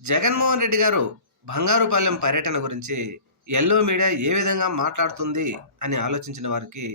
జగన్మోహన్ రెడ్డి గారు బంగారుపాలెం పర్యటన గురించి యెల్లో మీడియా ఏ విధంగా మాట్లాడుతుంది అని ఆలోచించిన వారికి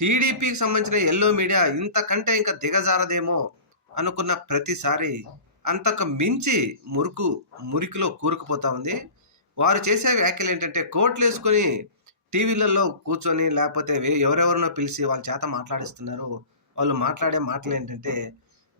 టీడీపీకి సంబంధించిన యెల్లో మీడియా ఇంతకంటే ఇంకా దిగజారదేమో అనుకున్న ప్రతిసారి అంతకు మించి మురికిలో కూరుకుపోతా ఉంది. వారు చేసే వ్యాఖ్యలు ఏంటంటే కోట్లు వేసుకొని టీవీలలో కూర్చొని లేకపోతే ఎవరెవరినో పిలిచి వాళ్ళ చేత మాట్లాడిస్తున్నారు. వాళ్ళు మాట్లాడే మాటలు ఏంటంటే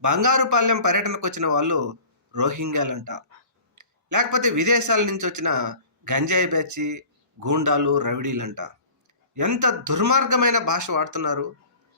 బంగారుపాలెం పర్యటనకు వచ్చిన వాళ్ళు రోహింగ్యాలంట, లేకపోతే విదేశాల నుంచి వచ్చిన గంజాయి బ్యాచి, గూండాలు, రౌడీలంట. ఎంత దుర్మార్గమైన భాష వాడుతున్నారు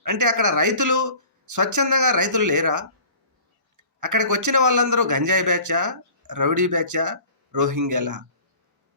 అంటే అక్కడ రైతులు స్వచ్ఛందంగా రైతులు లేరా? అక్కడికి వచ్చిన వాళ్ళందరూ గంజాయి బ్యాచా, రౌడీ బ్యాచా, రోహింగ్యాలా?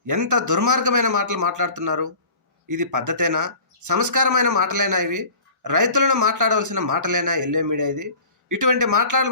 ఎంత దుర్మార్గమైన మాటలు మాట్లాడుతున్నారు. ఇది పద్ధతేనా? సంస్కారమైన మాటలేనా ఇవి? రైతులను మాట్లాడవలసిన మాటలేనా ఎల్లో మీడియా ఇది? ఇటువంటి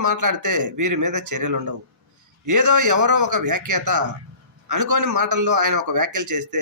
మాట్లాడితే వీరి మీద చర్యలు ఉండవు. ఏదో ఎవరో ఒక వ్యాఖ్యాత అనుకోని మాటల్లో ఆయన ఒక వ్యాఖ్యలు చేస్తే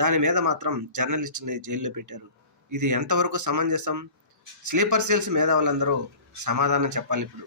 దాని మీద మాత్రం జర్నలిస్టుని జైల్లో పెట్టారు. ఇది ఎంతవరకు సమంజసం? స్లీపర్ సెల్స్ మేధావులందరూ సమాధానం చెప్పాలి ఇప్పుడు.